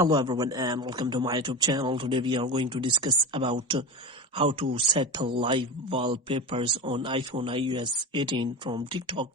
Hello everyone and welcome to my YouTube channel. Today we are going to discuss about how to set live wallpapers on iPhone iOS 18 from TikTok.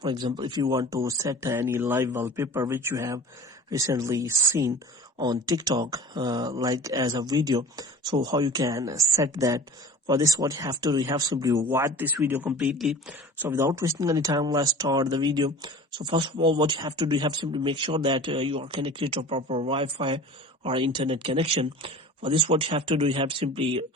For example, if you want to set any live wallpaper which you have recently seen on TikTok like as a video, so how you can set that. For this, what you have to do, you have simply watch this video completely. So without wasting any time, let's start the video. So first of all, what you have to do, you have to simply make sure that you are connected to proper Wi-Fi or internet connection. For this, what you have to do, you have to simply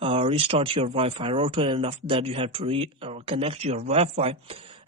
restart your Wi-Fi router, and after that you have to connect your Wi-Fi.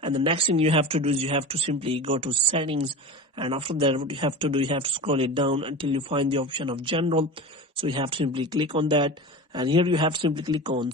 And the next thing you have to do is you have to simply go to settings, and after that what you have to do, you have to scroll it down until you find the option of general. So you have to simply click on that, and here you have to simply click on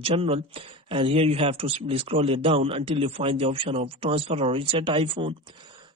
general, and here you have to simply scroll it down until you find the option of transfer or reset iPhone.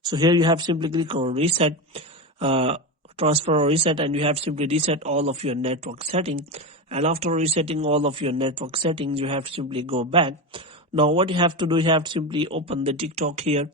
So here you have to simply click on reset, transfer or reset, and you have to simply reset all of your network settings. And after resetting all of your network settings, you have to simply go back. Now what you have to do, you have to simply open the TikTok here,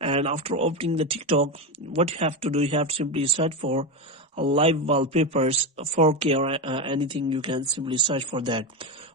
and after opening the TikTok, what you have to do, you have to simply search for live wallpapers 4K or anything. You can simply search for that.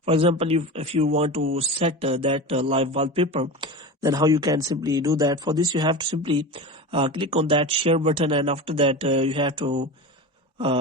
For example, if you want to set that live wallpaper, then how you can simply do that. For this, you have to simply click on that share button, and after that you have to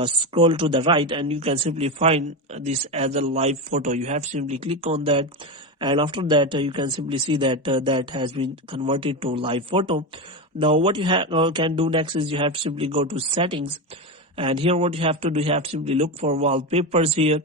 scroll to the right, and you can simply find this as a live photo. You have to simply click on that, and after that you can simply see that that has been converted to live photo. Now what you can do next is you have to simply go to settings, and here what you have to do, you have to simply look for wallpapers here,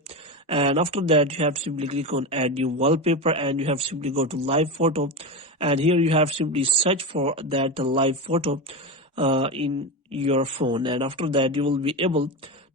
and after that you have to simply click on add new wallpaper, and you have to simply go to live photo, and here you have to simply search for that live photo in your phone, and after that you will be able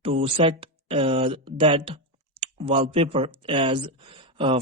to set that wallpaper as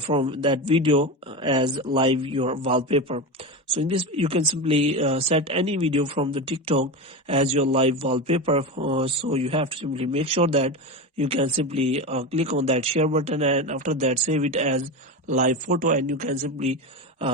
from that video as live your wallpaper. So in this you can simply set any video from the TikTok as your live wallpaper. So you have to simply make sure that you can simply click on that share button, and after that save it as live photo, and you can simply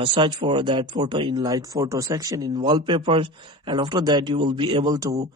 search for that photo in live photo section in wallpapers, and after that you will be able to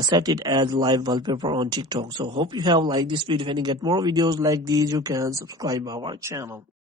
set it as live wallpaper on TikTok. So hope you have liked this video. If you get more videos like these, you can subscribe our channel.